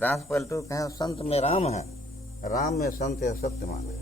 दास पलटू कहें संत में राम है, राम में संत है सत्यमान है।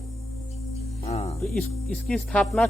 हाँ, तो इसकी स्थापना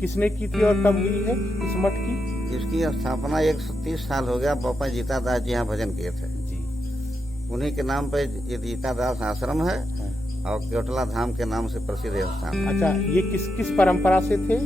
किसने की थी और कब हुई है इस मठ की? इसकी स्थापना 130 साल हो गया। पापा जीता दास जी यहाँ भजन किए थे जी। उन्हीं के नाम पे ये जीता दास आश्रम है और केवटला धाम के नाम से प्रसिद्ध है स्थान। अच्छा, ये किस परंपरा से थे,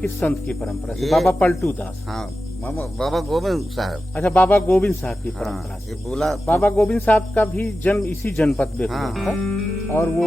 किस संत की परंपरा से? ये बाबा पलटू दास। हाँ, बाबा गोविंद साहब। अच्छा, बाबा गोविंद साहब की परंपरा हाँ, से। ये बोला बाबा गोविंद साहब का भी जन्म इसी जनपद में हुआ हाँ, था और वो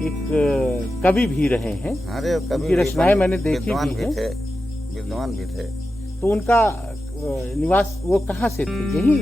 एक कवि भी रहे हैं। अरे उनकी रचनाएं मैंने देखी विद्वान भी भी थे, हैं। विद्वान भी थे। तो उनका निवास वो कहाँ से थे? यही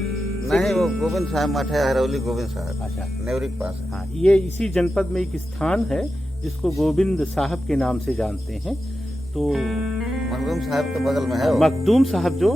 नहीं, वो गोविंद साहब मठ है, हरौली गोविंद साहब। अच्छा, नेवरी के पास है। हाँ, ये इसी जनपद में एक स्थान है जिसको गोविंद साहब के नाम से जानते हैं। तो मखदूम साहब के बगल में है वो। मखदूम साहब जो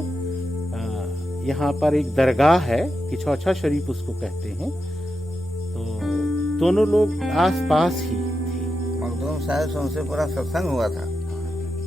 यहाँ पर एक दरगाह है, किछौछा शरीफ उसको कहते हैं। तो दोनों लोग आस पास ही थे। मखदूम साहब से उनसे पूरा सत्संग हुआ था।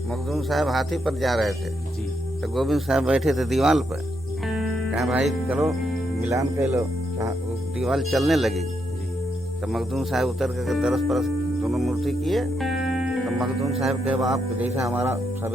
मखदूम साहब हाथी पर जा रहे थे जी। तो गोविंद साहब बैठे थे दीवाल पर। कहा भाई चलो मिलान कर लो। वो दीवाल चलने लगी तो मखदूम साहब उतर कर दरस परस दोनों मूर्ति किए। तो मखदूम साहब के आप जैसा हमारा सब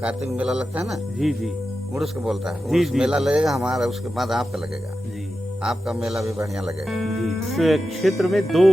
कार्तिक मेला लगता है ना, जी जी उर्स को बोलता है, जी, उर्स जी। मेला लगेगा हमारा, उसके बाद आपका लगेगा, जी आपका मेला भी बढ़िया लगेगा। जी। इस क्षेत्र में दो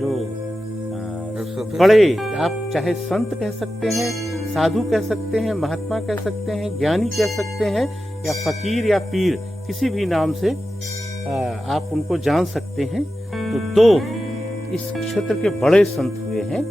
जो सूफी बड़े, आप चाहे संत कह सकते हैं, साधु कह सकते हैं, महात्मा कह सकते हैं, ज्ञानी कह सकते हैं, या फकीर या पीर, किसी भी नाम से आप उनको जान सकते हैं। तो दो इस क्षेत्र के बड़े संत हुए हैं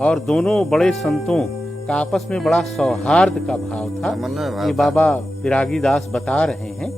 और दोनों बड़े संतों का आपस में बड़ा सौहार्द का भाव था। समन्वय भाव ये था। बाबा विरागी दास बता रहे हैं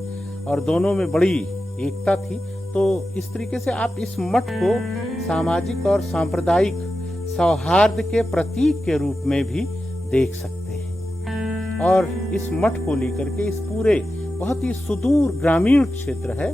और दोनों में बड़ी एकता थी। तो इस तरीके से आप इस मठ को सामाजिक और सांप्रदायिक सौहार्द के प्रतीक के रूप में भी देख सकते हैं। और इस मठ को लेकर के इस पूरे बहुत ही सुदूर ग्रामीण क्षेत्र है,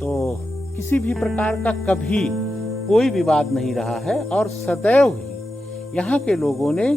तो किसी भी प्रकार का कभी कोई विवाद नहीं रहा है और सदैव ही यहाँ के लोगों ने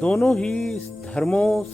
दोनों ही धर्मों,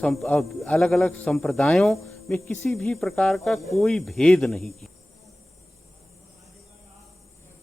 अलग अलग संप्रदायों में किसी भी प्रकार का कोई भेद नहीं किया।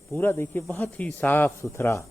पूरा देखिए बहुत ही साफ सुथरा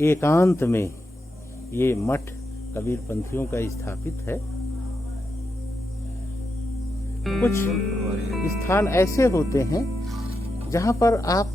एकांत में ये मठ कबीर पंथियों का स्थापित है। कुछ स्थान ऐसे होते हैं जहां पर आप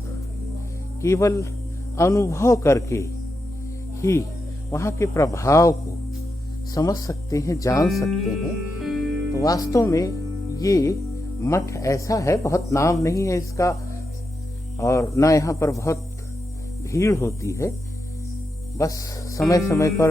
केवल अनुभव करके ही वहां के प्रभाव को समझ सकते हैं, जान सकते हैं। तो वास्तव में ये मठ ऐसा है, बहुत नाम नहीं है इसका और ना यहाँ पर बहुत भीड़ होती है। बस समय समय पर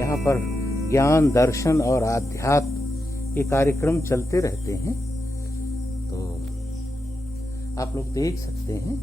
यहाँ पर ज्ञान, दर्शन और आध्यात्म के कार्यक्रम चलते रहते हैं। तो आप लोग देख सकते हैं।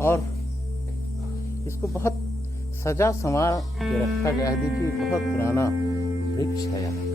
और इसको बहुत सजा संवार के रखा गया है। देखिए बहुत पुराना वृक्ष है यहाँ का।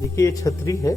देखिए ये छतरी है,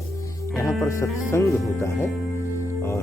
यहाँ पर सत्संग होता है और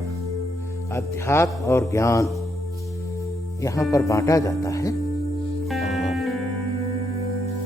अध्यात्म और ज्ञान यहाँ पर बांटा जाता है। और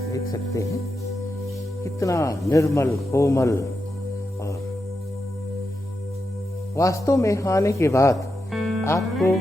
देख सकते हैं कितना निर्मल, कोमल, और वास्तव में आने के बाद आपको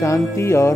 शांति और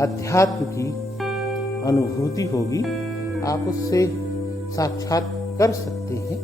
अध्यात्म की अनुभूति होगी। आप उससे साक्षात कर सकते हैं।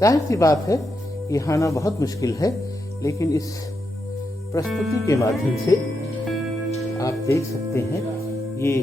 जाहिर सी बात है कि आना बहुत मुश्किल है, लेकिन इस प्रस्तुति के माध्यम से आप देख सकते हैं ये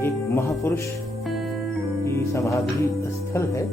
एक महापुरुष की समाधि स्थल है।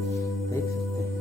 देख सकते हैं।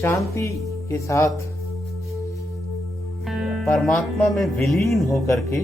शांति के साथ परमात्मा में विलीन होकर के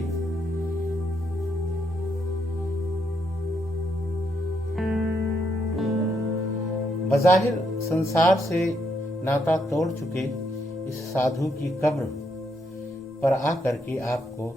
बज़ाहिर संसार से नाता तोड़ चुके इस साधु की कब्र पर आकर के आपको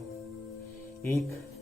एक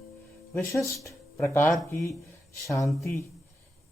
विशिष्ट प्रकार की शांति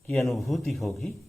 की अनुभूति होगी।